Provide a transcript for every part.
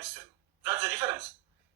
ሚኒስትር ነው። ዛት ዘ ዲፈረንስ።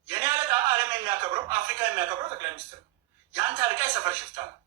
የኔ አለቃ ዓለም የሚያከብረው አፍሪካ የሚያከብረው ጠቅላይ ሚኒስትር ነው። የአንተ አለቃ የሰፈር ሽፍታ ነው።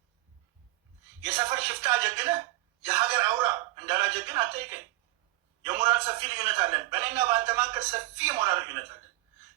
የሰፈር ሽፍታ ጀግነህ የሀገር አውራ እንዳላጀግን አትጠይቀኝ። የሞራል ሰፊ ልዩነት አለን። በእኔና በአንተ መካከል ሰፊ የሞራል ልዩነት አለን።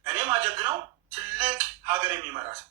እኔም አጀግነው ትልቅ ሀገር የሚመራ ሰው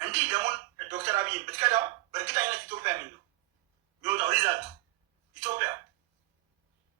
እንዲህ ደሞን ዶክተር አብይን ብትከዳው በእርግጠኝነት ኢትዮጵያ የሚል ነው የሚወጣው። ሪዛልቱ ኢትዮጵያ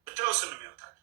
ብትለው እሱን ነው የሚወጣል።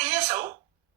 ይሄ ሰው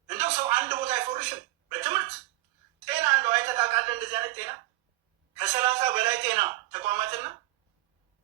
እንደው ሰው አንድ ቦታ አይፎርሽም። በትምህርት ጤና እንደው አይተህ ታውቃለህ? እንደዚህ አይነት ጤና ከ30 በላይ ጤና ተቋማትና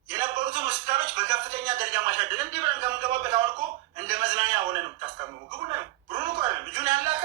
የነበሩትን ሆስፒታሎች በከፍተኛ ደረጃ ማሻደል እንዲህ ብለን ከምንገባበት አሁን እኮ እንደ መዝናኛ ሆነ ነው የምታስታምሙ። ግቡ ነው ብሩን እኮ አይደለም ልጁን ያላከ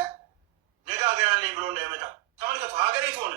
ነገ ሀገር አለኝ ብሎ እንዳይመጣ ተመልከቱ። ሀገሬት ሆነ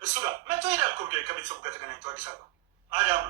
እሱ ጋር መጥቶ ሄዳል እኮ ከቤተሰቡ ጋር ተገናኝቶ አዲስ አበባ፣ አዳማ፣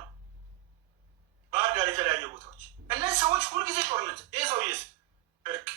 ባህር ዳር፣ የተለያዩ ቦታዎች። እነዚህ ሰዎች ሁልጊዜ ጦርነት። ይህ ሰውዬስ እርቅ፣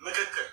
ምክክር፣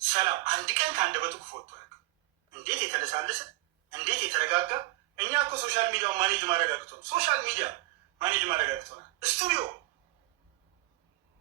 ሰላም አንድ ቀን ከአንደበቱ ክፉ ወጥቶ አያውቅም። እንዴት የተለሳለሰ እንዴት የተረጋጋ። እኛ እኮ ሶሻል ሚዲያውን ማኔጅ ማድረግ አቅቶናል። ሶሻል ሚዲያ ማኔጅ ማድረግ አቅቶናል። ስቱዲዮ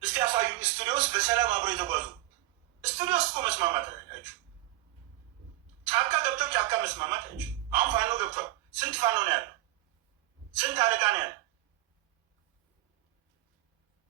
እስቲ ያሳዩ። ስቱዲዮ ውስጥ በሰላም አብሮ የተጓዙ ስቱዲዮ ውስጥ እኮ መስማማት አይችሉም። ጫካ ገብተው ጫካ መስማማት አይችሉም። አሁን ፋኖ ገብቷል። ስንት ፋኖ ነው ያለው? ስንት አለቃ ነው ያለው?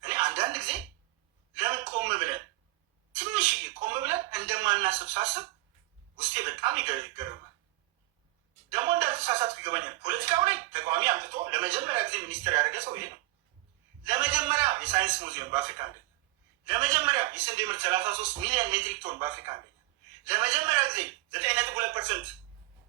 እኔ አንዳንድ ጊዜ ለምን ቆም ብለን ትንሽዬ ቆም ብለን እንደማናስብ ሳስብ ውስጤ በጣም ይገርማል። ደግሞ እንዳልተሳሳትኩ ይገባኛል። ፖለቲካው ላይ ተቃዋሚ አምጥቶ ለመጀመሪያ ጊዜ ሚኒስትር ያደረገ ሰው ይሄ ነው። ለመጀመሪያ የሳይንስ ሙዚየም በአፍሪካ አንደኛ፣ ለመጀመሪያ የስንዴ ምርት 33 ሚሊዮን ሜትሪክ ቶን በአፍሪካ አንደኛ፣ ለመጀመሪያ ጊዜ 9.2%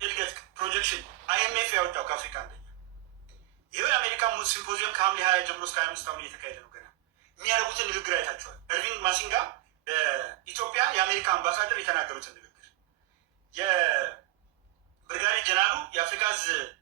እድገት ፕሮጀክሽን IMF ያወጣው ከአፍሪካ አንደኛ። ይኸው የአሜሪካ ሲምፖዚየም ከሐምሌ 20 ጀምሮ እስከ 25 አሁን እየተካሄደ ነው። ገና የሚያደርጉትን ንግግር አይታቸዋል። እርቪንግ ማሲንጋ በኢትዮጵያ የአሜሪካ አምባሳደር የተናገሩትን ንግግር ብርጋዴር ጀነራሉ የአፍሪካ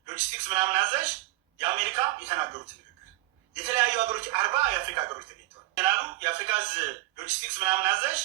ሎጂስቲክስ ምናምን አዛዥ የአሜሪካ የተናገሩትን ንግግር የተለያዩ ሀገሮች 40 የአፍሪካ ሀገሮች ተገኝተዋል። ጀነራሉ የአፍሪካ ሎጂስቲክስ ምናምን አዛዥ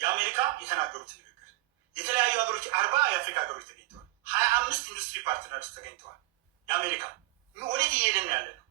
የአሜሪካ የተናገሩትን ንግግር የተለያዩ ሀገሮች 40 የአፍሪካ ሀገሮች ተገኝተዋል። 25 ኢንዱስትሪ ፓርትነርስ ተገኝተዋል። የአሜሪካ ወዴት እየሄድን ያለ ነው?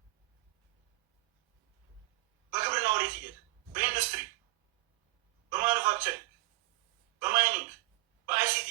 በግብርና ወዴት እየሄድን? በኢንዱስትሪ፣ በማኑፋክቸሪንግ፣ በማይኒንግ፣ በአይሲቲ፣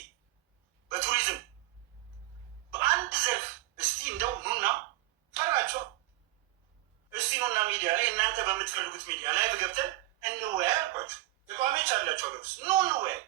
በቱሪዝም በአንድ ዘርፍ እስቲ እንደው ኑና ፈራቸው። እስቲ ኑና ሚዲያ ላይ እናንተ በምትፈልጉት ሚዲያ ላይ ገብተን እንወያይ አልኳችሁ። ተቃዋሚዎች አላቸው ሀገር ውስጥ ኑ እንወያይ።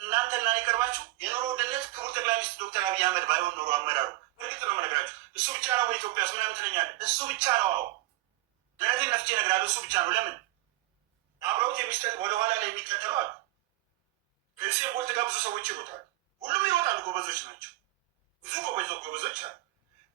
እናንተና ይቀርባችሁ የኑሮ ውድነት ክቡር ጠቅላይ ሚኒስትር ዶክተር አብይ አህመድ ባይሆን ኖሮ አመራሩ እርግጥ ነው የምነግራችሁ እሱ ብቻ ነው በኢትዮጵያ ውስጥ ምናምን ትለኛለህ። እሱ ብቻ ነው። አዎ ደረቴን ነፍቼ እነግርሃለሁ። እሱ ብቻ ነው። ለምን አብረውት ወደኋላ ላይ የሚከተለው አሉ። ከዚህ ቦልት ጋር ብዙ ሰዎች ይወጣሉ። ሁሉም ይወጣሉ። ጎበዞች ናቸው። ብዙ ጎበዞች አሉ።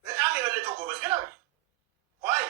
በጣም የበለጠው ጎበዝ ግን አብይ ዋይ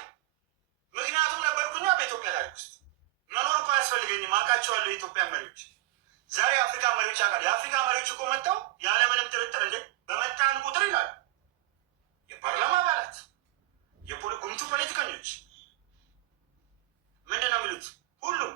ምክንያቱም ነበርኩኛ በኢትዮጵያ ታሪክ ውስጥ መኖር እኮ አያስፈልገኝም። አውቃቸዋለሁ የኢትዮጵያ መሪዎች። ዛሬ የአፍሪካ መሪዎች አውቃለሁ። የአፍሪካ መሪዎች እኮ መጥተው ያለምንም ጥርጥር እንደ በመጣን ቁጥር ይላሉ የፓርላማ አባላት ጉምቱ ፖለቲከኞች ምንድን ነው የሚሉት? ሁሉም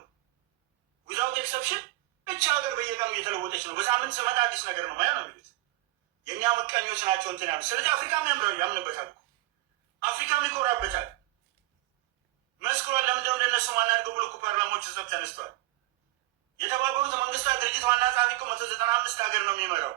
ዊዛውት ኤክሰፕሽን ብቻ ሀገር በየቀኑ እየተለወጠች ነው። በሳምንት ስመጣ አዲስ ነገር ነው ማያ ነው የሚሉት። የእኛ ምቀኞች ናቸው እንትን ያሉ። ስለዚህ አፍሪካ ያምንበታል፣ አፍሪካም ይኮራበታል። መስክሯል። ለምንድነው እንደነሱ ማናድርገው ብሎ እኮ ፓርላማዎች ዘብ ተነስቷል። የተባበሩት መንግስታት ድርጅት ዋና ጸሐፊ እኮ 195 ሀገር ነው የሚመራው።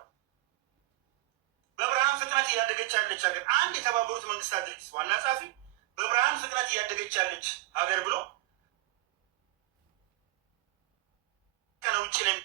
በብርሃን ፍጥነት እያደገች ያለች ሀገር አንድ የተባበሩት መንግስታት ድርጅት ዋና ጸሐፊ በብርሃን ፍጥነት እያደገች ያለች ሀገር ብሎ ከውጭ ላይ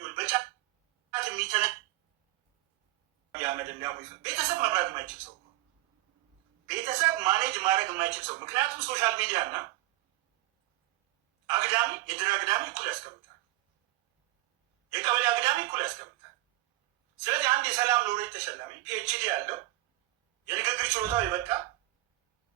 በጫት የሚተነ የአመድ እንዲያሙ ቤተሰብ መብራት የማይችል ሰው፣ ቤተሰብ ማኔጅ ማድረግ የማይችል ሰው። ምክንያቱም ሶሻል ሚዲያ እና አግዳሚ የድር አግዳሚ እኩል ያስቀምጣል፣ የቀበሌ አግዳሚ እኩል ያስቀምጣል። ስለዚህ አንድ የሰላም ሎሬት ተሸላሚ PhD ያለው የንግግር ችሎታው ይበቃ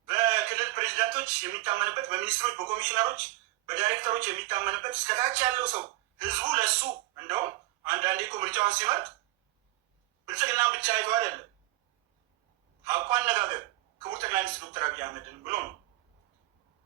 በክልል ፕሬዚዳንቶች የሚታመንበት፣ በሚኒስትሮች፣ በኮሚሽነሮች፣ በዳይሬክተሮች የሚታመንበት እስከታች ያለው ሰው ህዝቡ ለሱ እንደውም አንዳንዴ እኮ ምርጫውን ሲመርጥ ብልጽግናን ብቻ አይቶ አይደለም ሀቁ አነጋገር ክቡር ጠቅላይ ሚኒስትር ዶክተር አብይ አህመድን ብሎ ነው።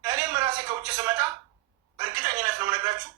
እኔም ራሴ ከውጭ ስመጣ በእርግጠኝነት ነው የምነግራችሁ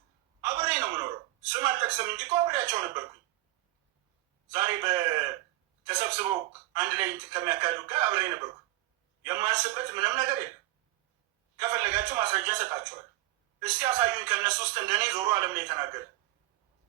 አብሬ ነው የምኖረው። ስም አልጠቅስም እንጂ እኮ አብሬያቸው ነበርኩኝ። ዛሬ በተሰብስበው አንድ ላይ ከሚያካሂዱ ጋር አብሬ ነበርኩ። የማንስበት ምንም ነገር የለም። ከፈለጋችሁ ማስረጃ ሰጣችኋል። እስቲ ያሳዩኝ ከእነሱ ውስጥ እንደኔ ዞሮ ዓለም ላይ የተናገረ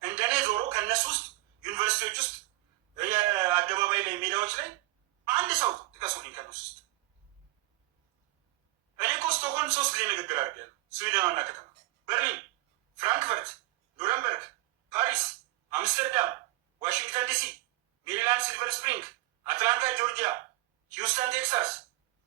እንደኔ ዞሮ ከእነሱ ውስጥ ዩኒቨርሲቲዎች ውስጥ የአደባባይ ላይ ሜዳዎች ላይ አንድ ሰው ጥቀሱልኝ ከእነሱ ውስጥ። እኔ እኮ ስቶክሆልም 3 ጊዜ ንግግር አድርጌያለሁ። ስዊድን ዋና ከተማ፣ በርሊን፣ ፍራንክፈርት፣ ኑረምበርግ፣ ፓሪስ፣ አምስተርዳም፣ ዋሽንግተን ዲሲ፣ ሜሪላንድ ሲልቨር ስፕሪንግ፣ አትላንታ ጆርጂያ፣ ሂውስተን ቴክሳስ፣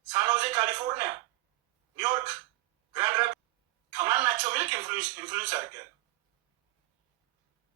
ሳንሆዜ ካሊፎርኒያ፣ ኒውዮርክ፣ ግራንድ ራፒድስ ከማናቸውም ይልቅ ኢንፍሉዌንስ አድርጌያለሁ።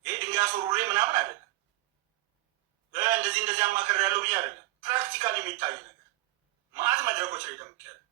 ይሄ ድንጋይ አስወርውሬ ምናምን አይደለም፣ እንደዚህ አማከር ያለው ብዬ አይደለም። ፕራክቲካል የሚታይ ነገር ማአት መድረኮች ላይ ደምቄያለሁ።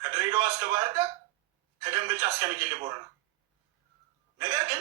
ከድሬዳዋ እስከ ባህር ዳር፣ ከደንበጫ እስከ ነጌሌ ቦረና። ነገር ግን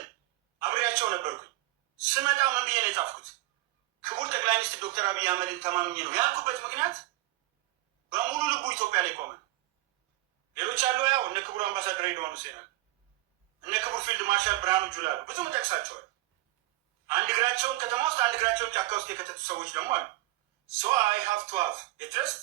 አብሬያቸው ነበርኩኝ። ስመጣ ምን ብዬ ነው የጻፍኩት? ክቡር ጠቅላይ ሚኒስትር ዶክተር አብይ አህመድን ተማምኜ ነው ያልኩበት ምክንያት በሙሉ ልቡ ኢትዮጵያ ላይ ቆመ። ሌሎች አሉ፣ ያው እነ ክቡር አምባሳደር ሬድዋን ሁሴን አሉ፣ እነ ክቡር ፊልድ ማርሻል ብርሃኑ ጁላ አሉ፣ ብዙ ጠቅሳቸዋል። አንድ እግራቸውን ከተማ ውስጥ አንድ እግራቸውን ጫካ ውስጥ የከተቱ ሰዎች ደግሞ አሉ። ሶ አይ ሃቭ ቱ ሃቭ የትረስት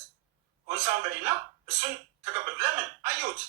ኦን ሳምበዲ እና እሱን ተቀበሉ። ለምን አየሁት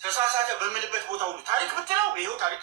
ተሳሳተ በምልበት ቦታ ሁሉ ታሪክ ብትለው ይኸው ታሪክ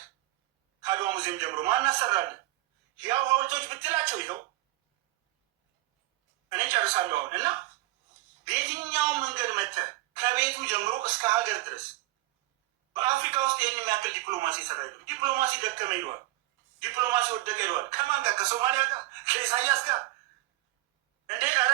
ከአድዋ ሙዚየም ጀምሮ ማን አሰራለን? ያው ሐውልቶች ብትላቸው ይኸው። እኔ ጨርሳለሁ አሁን እና በየትኛውም መንገድ መተህ ከቤቱ ጀምሮ እስከ ሀገር ድረስ በአፍሪካ ውስጥ ይህን የሚያክል ዲፕሎማሲ ይሰራ ይሉ። ዲፕሎማሲ ደከመ ይለዋል፣ ዲፕሎማሲ ወደቀ ይለዋል። ከማን ጋር? ከሶማሊያ ጋር? ከኢሳያስ ጋር? እንዴ ኧረ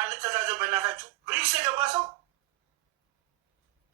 አንተዛዘብ በእናታችሁ። ብሪክስ የገባ ሰው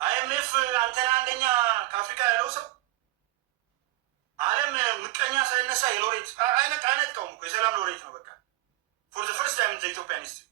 አይኤምኤፍ አንተና አንደኛ ከአፍሪካ ያለው ሰው ዓለም ምቀኛ ሳይነሳ የሎሬት አይነቃውም እኮ የሰላም ሎሬት ነው። በቃ ፎር ዘ ፈርስት ታይም ኢን ኢትዮጵያን ሂስትሪ፣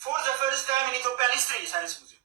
ፎር ዘ ፈርስት ታይም ኢን ኢትዮጵያን ሂስትሪ ሳይንስ ሙዚየም፣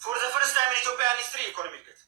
ፎር ዘ ፈርስት ታይም ኢን ኢትዮጵያን ሂስትሪ ኢኮኖሚ እድገት፣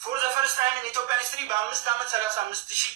ፎር ዘ ፈርስት ታይም ኢን ኢትዮጵያን ሂስትሪ በ5 ዓመት 35,000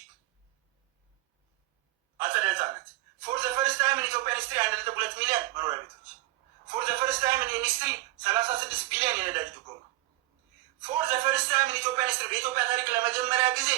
አጸደ ህጻናት፣ ፎር ዘ ፈርስት ታይም ኢን ኢትዮጵያን ሂስትሪ 1.2 ሚሊዮን መኖሪያ ቤቶች፣ ፎር ዘ ፈርስት ታይም ኢን ሂስትሪ 36 ቢሊዮን የነዳጅ ድጎማ፣ ፎር ዘ ፈርስት ታይም ኢን ኢትዮጵያን ሂስትሪ በኢትዮጵያ ታሪክ ለመጀመሪያ ጊዜ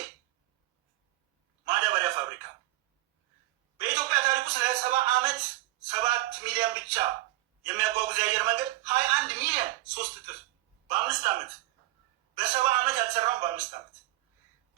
ማዳበሪያ ፋብሪካ፣ በኢትዮጵያ ታሪክ ውስጥ ለ70 ዓመት 7 ሚሊዮን ብቻ የሚያጓጉዝ የአየር መንገድ 21 ሚሊዮን 3 እጥፍ በ5 ዓመት፣ በ70 ዓመት ያልተሰራውን በ5 ዓመት፣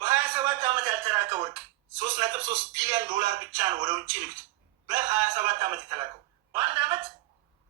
በ27 ዓመት ያልተላከ ወርቅ 3.3 ቢሊዮን ዶላር ብቻ ነው ወደ ውጭ ንግድ በ27 ዓመት የተላከው። በአንድ ዓመት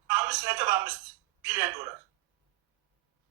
5.5 ቢሊዮን ዶላር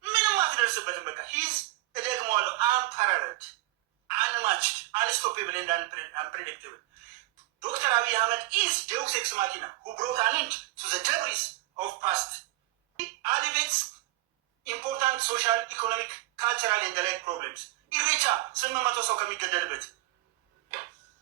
ምንም አትደርስበትም። በቃ ሂዝ እደግመዋለሁ፣ አንፓራለድ አንማችድ አንስቶፔብል ኤንድ አንፕሬዲክተብል ዶክተር አብይ አህመድ ኢዝ ዴውስ ኤክስ ማኪና ሁ ብሮት አን ኤንድ ቱ ዘ ደብሪስ ኦፍ ፓስት አሊቬትስ ኢምፖርታንት ሶሻል ኢኮኖሚክ ካልቸራል ኤንድ ላይፍ ፕሮብሌምስ። ኢሬቻ 800 ሰው ከሚገደልበት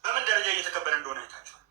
በምን ደረጃ እየተከበረ እንደሆነ አይታችኋል።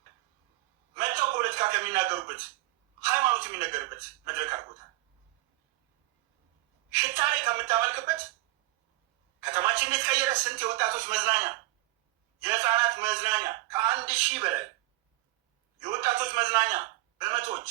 መጥተው ፖለቲካ ከሚናገሩበት ሃይማኖት የሚነገርበት መድረክ አድርጎታል። ሽታ ላይ ከምታመልክበት ከተማችን እንዴት ቀየረ? ስንት የወጣቶች መዝናኛ፣ የህፃናት መዝናኛ ከ1000 በላይ የወጣቶች መዝናኛ በመቶዎች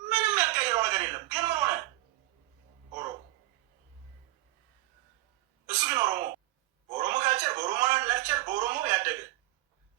ምንም ያልቀየረው ነገር የለም። ግን ምን ሆነ? ኦሮሞ እሱ ግን ኦሮሞ በኦሮሞ ካልቸር፣ በኦሮሞ ነርቸር፣ በኦሮሞ ያደገ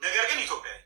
ነገር ግን ኢትዮጵያዊ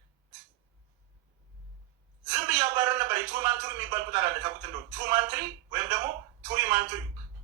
ዝም ብዬ አባረር ነበር። የቱሪማንቱሪ የሚባል ቁጥር አለ ታውቁት እንደው ቱሪማንቱሪ ወይም ደግሞ ቱሪማንቱሪ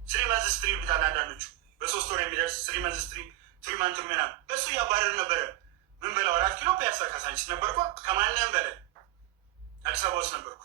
3 መንዝስ ትሪ ብታል አንዳንዶቹ በ3 ወር የሚደርስ 3 መንዝስ ትሪ ቱሪማንቱሪ ምናምን በእሱ እያባረር ነበረ። ምን በለው 4 ኪሎ ፒያሳ ካሳንቺስ ነበርኳ። ከማንም በላይ አዲስ አበባ ውስጥ ነበርኩ።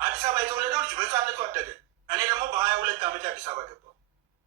አዲስ አበባ የተወለደው ልጅ በህፃነቱ አደገ። እኔ ደግሞ በ22 ዓመት አዲስ አበባ ገባሁ።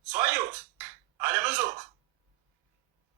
ሰው አየሁት፣ ዓለምን ዞርኩ፣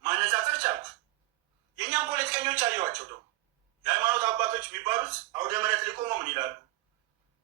ማነጻጸር ቻልኩ። የእኛም ፖለቲከኞች አየኋቸው። ደግሞ የሃይማኖት አባቶች የሚባሉት አውደ ምሕረት ላይ ቆመው ምን ይላሉ?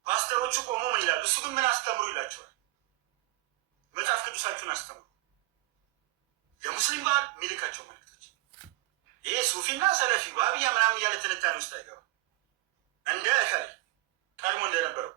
ፓስተሮቹ ቆመው ምን ይላሉ? እሱ ግን ምን አስተምሩ ይላቸዋል። መጽሐፍ ቅዱሳችሁን አስተምሩ። የሙስሊም ባህል የሚልካቸው መልእክቶች ይሄ ሱፊና ሰለፊ ዋብያ ምናምን እያለ ትንታኔ ውስጥ አይገባም። እንደ እከሌ ቀድሞ እንደነበረው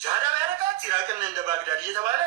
ጃሃዳ ያረቃት ኢራቅን እንደ ባግዳድ እየተባለ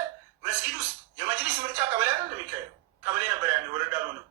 መስጊድ ውስጥ የመጅሊስ ምርጫ ቀበሌ አይደል የሚካሄደው? ቀበሌ ነበር ያኔ፣ ወረዳ ነው።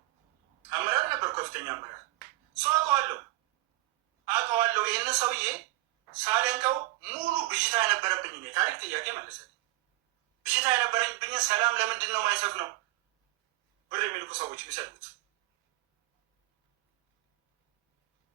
አመራር ነበር፣ ከፍተኛ አመራር። ሰው አውቀዋለሁ። ይህንን ሰውዬ ሳደንቀው ሙሉ ብዥታ የነበረብኝ ታሪክ ጥያቄ መለሰልኝ። ብዥታ የነበረብኝን ሰላም ለምንድን ነው ማይሰፍ ነው ብር የሚልኩ ሰዎች የሚሰጡት?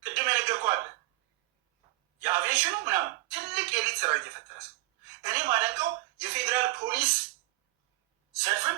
ቅድም የነገርኩህ አለ የአቪዬሽኑ ምናምን ትልቅ ኤሊት ሰራዊት የፈጠረ ሰው። እኔ ማደንቀው የፌዴራል ፖሊስ ሰልፍን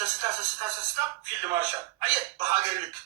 ሰስታ ፊልድ ማርሻል። አየህ በሀገር ልክ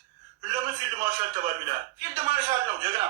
ለምን ፊልድ ማርሻል ተባሉ ይላል። ፊልድ ማርሻል ነው ጀግና።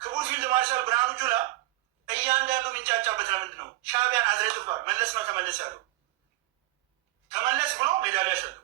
ክቡር ፊልድ ማርሻል ብርሃኑ ጁላ እያንዳንዱ የሚንጫጫበት ለምንድን ነው? ሻዕቢያን አዝረጥቷል። መለስ ነው ተመለስ ያለው። ተመለስ ብሎ ሜዳሊያ ሸለሙ።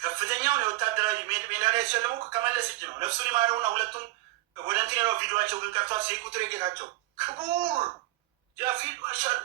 ከፍተኛውን የወታደራዊ ሜዳሊያ የተሸለሙ ከመለስ እጅ ነው። ነፍሱን ይማረውና ሁለቱም ወደ እንትን ነው ቪዲዮቸው ግን ቀርቷል። ሴኩትሬ ጌታቸው ክቡር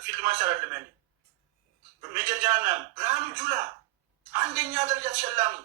ፊልድ ማርሻል አይደለም ያኔ ሜጀር ጀነራል ብርሃኑ ጁላ አንደኛ ደረጃ ተሸላሚ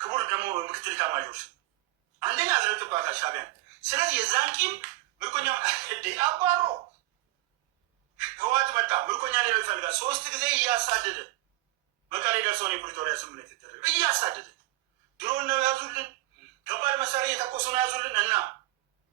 ክቡር ደግሞ ምክትል ኤታማዦር አንደኛ አዝረጥባታል ሻዕቢያን። ስለዚህ የዛን ቂም ምርኮኛ አባሮ ህወሓት መጣ። ምርኮኛ ሌላው ይፈልጋል። 3 ጊዜ እያሳደደ መቀሌ ደርሰውን የፕሪቶሪያ ስምምነት የተደረገ እያሳደደ ድሮን ነው ያዙልን፣ ከባድ መሳሪያ እየተኮሱ ነው ያዙልን እና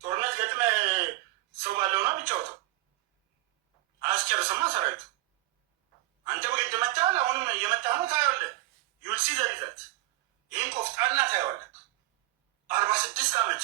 ጦርነት ገጥመ ሰው ባለውና የሚጫወተው አያስጨርስማ ሰራዊቱ። አንተ በግድ መታል። አሁንም እየመታ ነው ታየዋለህ። ዩልሲ ዘሪዘት ይህን ቆፍጣና ታየዋለህ። 46 ዓመት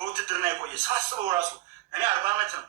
በውትድርና የቆየ ሳስበው ራሱ እኔ 40 ዓመት ነው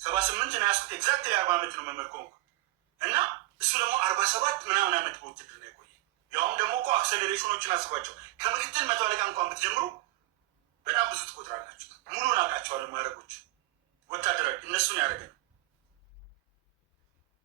78 ነው ያስኩት ኤግዛክት 40 ዓመት ነው መመርኮንኩ እና እሱ ደግሞ 47 ምናምን ዓመት በውትድርና የቆየ ያውም ደግሞ እኮ አክሰሌሬሽኖችን አስቧቸው። ከምክትል መቶ አለቃ እንኳን ብትጀምሩ በጣም ብዙ ትቆጥራላችሁ። ሙሉን አውቃቸዋለሁ። ማዕረጎች ወታደራዊ እነሱን ያደረገ ነው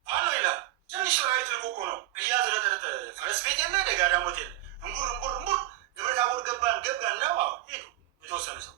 አሎ ይላል። ትንሽ ሰራዊት ልቆቆ ነው እያዝረጠረጠ ፈረስ ቤት የለ ደጋዳሞት የለ እምቡር ደብረ ታቦር ገባን ነው ሄዱ የተወሰነ ሰው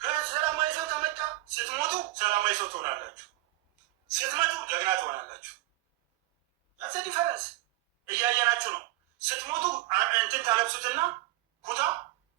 ከሰላማዊ ሰው ተመጣ። ስትሞቱ ሰላማዊ ሰው ትሆናላችሁ፣ ስትመጡ ጀግና ትሆናላችሁ። ያዘ ዲፈረንስ እያየናችሁ ነው። ስትሞቱ እንትን ታለብሱትና ኩታ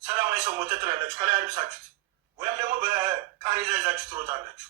ሰላማዊ ሰው ሞተ ትላላችሁ፣ ከላይ አልብሳችሁት ወይም ደግሞ በቃሬዛ ይዛችሁ ትሮጣላችሁ።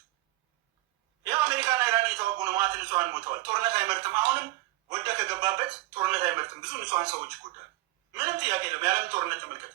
ያው አሜሪካና ኢራን እየተዋጉ ነው። ማት ንጹሃን ሞተዋል። ጦርነት አይመርጥም። አሁንም ወደ ከገባበት ጦርነት አይመርጥም። ብዙ ንጹሃን ሰዎች ይጎዳሉ። ምንም ጥያቄ የለም። የዓለም ጦርነት ተመልከት።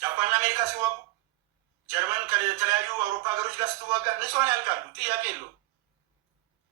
ጃፓንና አሜሪካ ሲዋጉ፣ ጀርመን ከተለያዩ አውሮፓ ሀገሮች ጋር ስትዋጋ ንጹሃን ያልቃሉ። ጥያቄ የለውም።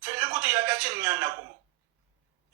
ትልቁ ጥያቄያችን እኛ እናቁመው።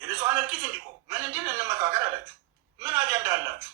የንጹሃን እልቂት እንዲቆም ምን እንዲል እንመካከር አላችሁ። ምን አጀንዳ አላችሁ?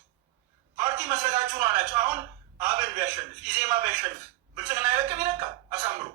ፓርቲ መስረታችሁ ነው አላችሁ። አሁን አብን ቢያሸንፍ ኢዜማ ቢያሸንፍ ብልጽግና አይለቅም? ይለቃል። አሳምሩ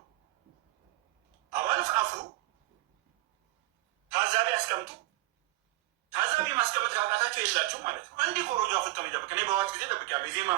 አባል አፍሩ፣ ታዛቢ አስቀምጡ። ታዛቢ ማስቀመጥ ካቃታቸው የላችሁ ማለት ነው። እንዲህ ኮሮጆ አፍጠው ይጠብቅ። እኔ በህወሓት ጊዜ ጠብቄያለሁ። ኢዜማ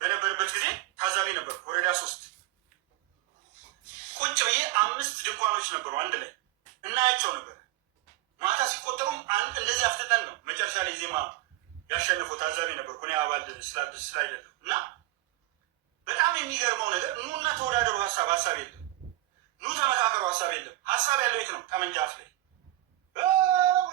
በነበርበት ጊዜ ታዛቢ ነበር። ወረዳ 3 ቁጭ ብዬ 5 ድንኳኖች ነበሩ አንድ ላይ እናያቸው ነበር። ማታ ሲቆጠሩም እንደዚህ አፍጥጠን ነው መጨረሻ ላይ ኢዜማ ያሸንፈው። ታዛቢ ነበር እኔ አባል ስላይደለሁ እና በጣም የሚገርመው ነገር ኑና ተወዳደሩ። ሀሳብ የለም። ኑ ተመካከሩ። ሀሳብ የለም። ሀሳብ ያለው የት ነው? ጠመንጃ አፍ ላይ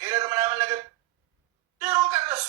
ገረር ምናምን ነገር ድሮ ቀረሱ።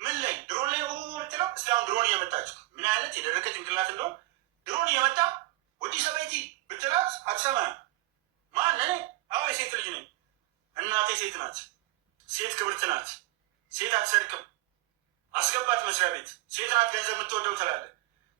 ምን ላይ ድሮን ላይ ምትለው? እስኪ አሁን ድሮን እየመጣችሁ ምን አይነት የደረቀ ጭንቅላት እንደሆነ ድሮን እየመጣ ወዲህ ሰበይቲ ብትላት አትሰማም። ማን እኔ? አዎ የሴት ልጅ ነኝ። እናቴ ሴት ናት። ሴት ክብርት ናት። ሴት አትሰርቅም። አስገባት መስሪያ ቤት። ሴት ናት ገንዘብ የምትወደው ትላለህ።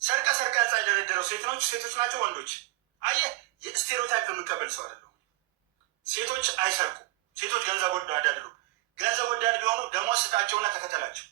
ሰርቀ ህንፃ የደረደረው ሴቶች ናቸው ወንዶች? አየህ፣ የስቴሪዮታይፕ የምቀበል ሰው አይደለሁም። ሴቶች አይሰርቁ። ሴቶች ገንዘብ ወዳድ አይደሉም። ገንዘብ ወዳድ ቢሆኑ ደሞዝ ስጣቸውና ተከተላቸው።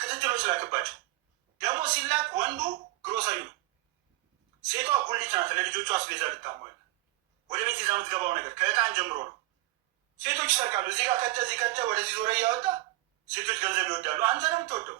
ክትትሎች ላክባቸው። ደሞዝ ሲላክ ወንዱ ግሮሰሪ ነው፣ ሴቷ ጉሊት ናት። ለልጆቹ አስቤዛ ልታሟላ ወደ ቤት ይዛ የምትገባው ነገር ከዕጣን ጀምሮ ነው። ሴቶች ይሰርቃሉ። እዚህ ጋር ከተ እዚህ ከተ ወደዚህ ዞረ እያወጣ ሴቶች ገንዘብ ይወዳሉ። አንተ ነው የምትወደው።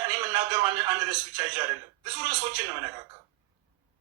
እኔ የምናገረው አንድ ርዕስ ብቻ ይዤ አይደለም፣ ብዙ ርዕሶችን ነው የምነካከው።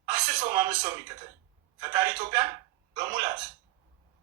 10 ሰው 5 ሰው የሚከተል ፈጣሪ ኢትዮጵያን በሙላት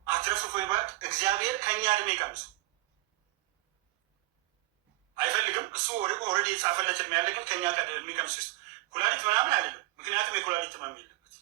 አትረፍርፎ ይባርክ። እግዚአብሔር ከእኛ እድሜ ቀምሱ አይፈልግም። እሱ ኦልሬዲ የጻፈለት እድሜ ያለ፣ ግን ከእኛ እድሜ ቀምሱ። ኩላሊት ምናምን አይደለም፣ ምክንያቱም የኩላሊት ህመም የለበት።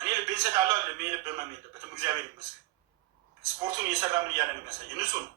እኔ ልቤን እሰጣለሁ አለ፣ ልብ ህመም የለበትም። እግዚአብሔር ይመስገን። ስፖርቱን እየሰራ ምን እያለ ነው የሚያሳይ? ንጹህ ነው።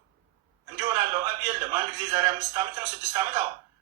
እንዲሆን አለው የለም። አንድ ጊዜ ዛሬ 5 ዓመት ነው 6 ዓመት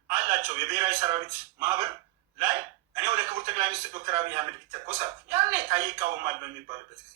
አላቸው የብሔራዊ ሰራዊት ማህበር ላይ እኔ ወደ ክቡር ጠቅላይ ሚኒስትር ዶክተር አብይ አህመድ ቢተኮሳል ያኔ ታዬ ይቃወማል በሚባልበት ጊዜ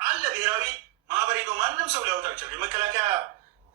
አለ ብሔራዊ ማህበር ሄዶ ማንም ሰው ሊያወጣ ይችላል። የመከላከያ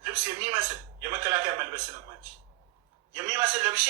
ልብስ የሚመስል የመከላከያ መልበስ ስለማንችል የሚመስል ለብሼ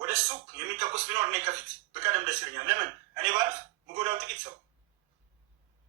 ወደ እሱ የሚተኮስ ቢኖር እኔ ከፊት ብቀደም ደስ ይለኛል። ለምን? እኔ ባልፍ ምጎዳው ጥቂት ሰው፣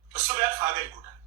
እሱ ቢያልፍ ሀገር ይጎዳል።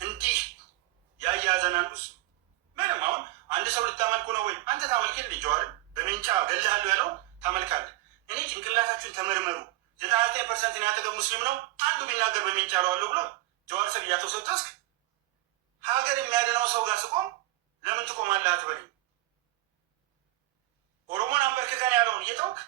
እንዲህ ያያዘን አንዱ እሱ ምንም። አሁን አንድ ሰው ልታመልኩ ነው ወይ? አንተ ታመልክ ልጅ ጀዋርን በሜንጫ ገልሃለሁ ያለው ታመልካለህ። እኔ ጭንቅላታችሁን ተመርመሩ። 99% ያተገ ሙስሊም ነው አንዱ ቢናገር በሚንጫለዋለሁ ብሎ ጀዋር ሰግያተው ሰው ተስክ ሀገር የሚያድነው ሰው ጋር ስቆም ለምን ትቆማለህ አትበለኝ። ኦሮሞን አንበርክከን ያለውን እየተውክ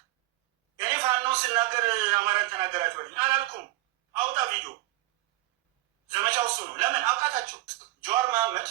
እኔ ፋኖ ስናገር አማራን ተናገር አትበለኝ አላልኩም። አውጣ ቪዲዮ። ዘመቻው እሱ ነው። ለምን አውቃታቸው። ጀዋር መሐመድ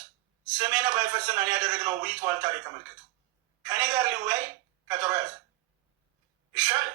ስሜነ ባይፈርስና እኔ ያደረግነው ውይይት ዋልታ ላይ ተመልከቱ። ከኔ ጋር ሊወያይ ቀጠሮ ያዘ። ይሻል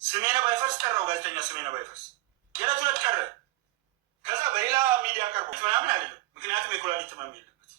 ስሜነ ባይፈርስ ጠራው። ጋዜጠኛ ስሜነ ባይፈርስ የዕለት ሁለት ቀረ። ከዛ በሌላ ሚዲያ ቀርቦ ምናምን አይደለም። ምክንያቱም የኩላሊት ህመም የለበት።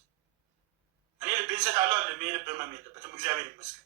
እኔ ልቤን ሰጣለሁ አለ ልብ ህመም የለበትም። እግዚአብሔር ይመስገን።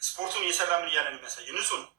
ስፖርቱን እየሰራ ምን እያለን የሚያሳይ ንጹህ ነው።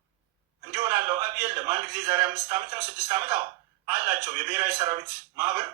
እንዲሆን አለው የለም። አንድ ጊዜ ዛሬ 5 ዓመት ነው 6 ዓመት አላቸው የብሔራዊ ሰራዊት ማህበር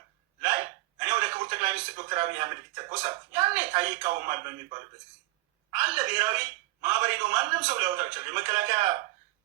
ላይ እኔ ወደ ክቡር ጠቅላይ ሚኒስትር ዶክተር አብይ አህመድ ቢተኮስ ያኔ ታዬ ይቃወማል በሚባልበት ጊዜ አለ ብሔራዊ ማህበር ሄዶ ማንም ሰው ሊያወጣ ይችላል። የመከላከያ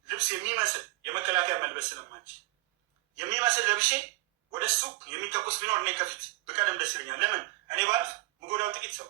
ልብስ የሚመስል የመከላከያ መልበስ ስለማንችል የሚመስል ለብሼ ወደ እሱ የሚተኮስ ቢኖር እኔ ከፊት ብቀደም ደስ ይለኛል። ለምን እኔ ባልፍ ምጎዳው ጥቂት ሰው፣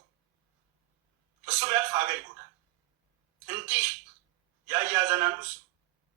እሱ ቢያልፍ ሀገር ይጎዳል። እንዲህ ያያዘን አንዱ እሱ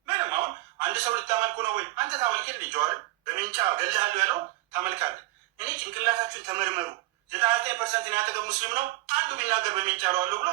ምንም አሁን አንድ ሰው ልታመልኩ ነው ወይ? አንተ ታመልክልኝ ጀዋርን በሜንጫ ገልሃለሁ ያለው ታመልካለህ። እኔ ጭንቅላታችሁን ተመርመሩ። 99% ያተገ ሙስሊም ነው አንዱ ቢናገር በሜንጫ አለዋለሁ ብሎ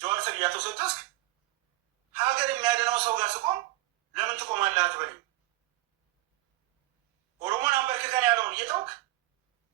ጀዋር ሰግያተው ሰው ተስክ ሀገር የሚያድነው ሰው ጋር ስቆም ለምን ትቆማለህ አትበለኝ። ኦሮሞን አንበርክከን ያለውን እየተውክ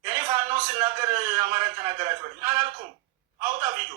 እኔ ፋኖ ስናገር አማራን ተናገር አትበለኝ አላልኩም። አውጣ ቪዲዮ።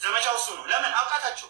ዘመቻው እሱ ነው። ለምን አውቃታቸው።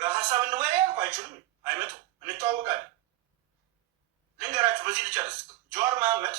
በሀሳብ እንወያይ አልኩ። አይችሉም፣ አይመጡም። እንተዋወቃለን። ልንገራችሁ፣ በዚህ ልጨርስ። ጀዋር መሐመድ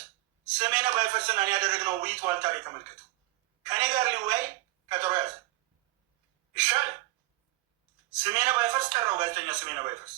ስሜነ ባይፈርስና እኔ ያደረግነው ውይይት ዋልታ ላይ ተመልከቱ። ከኔ ጋር ሊወያይ ቀጠሮ ያዘ። ይሻል ስሜነ ባይፈርስ ጠራው። ጋዜጠኛ ስሜነ ባይፈርስ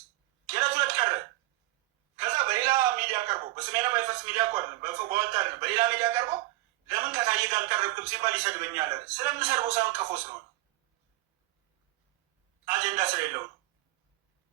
የዕለት ሁለት ቀረ። ከዛ በሌላ ሚዲያ ቀርቦ በስሜነ ባይፈርስ ሚዲያ እኮ አይደለም በዋልታ አይደለም በሌላ ሚዲያ ቀርቦ ለምን ከታዬ ጋር አልቀረብክም ሲባል ይሰድበኛል አለ። ስለምሰርበው ሳይሆን ቀፎ ስለሆነ አጀንዳ ስለሌለው ነው።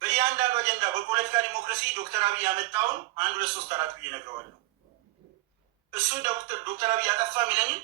በእያንዳንዱ አጀንዳ በፖለቲካ ዲሞክራሲ ዶክተር አብይ ያመጣውን 1 2 3 4 ብዬ እነግረዋለሁ። እሱ ዶክተር አብይ ያጠፋ የሚለኝን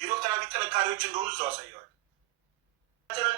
የዶክተር አብይ ጥንካሬዎች እንደሆኑ እዛው አሳየዋል።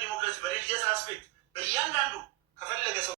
ዲሞክራሲ በሪሊጂየስ አስፔክት በእያንዳንዱ ከፈለገ ሰው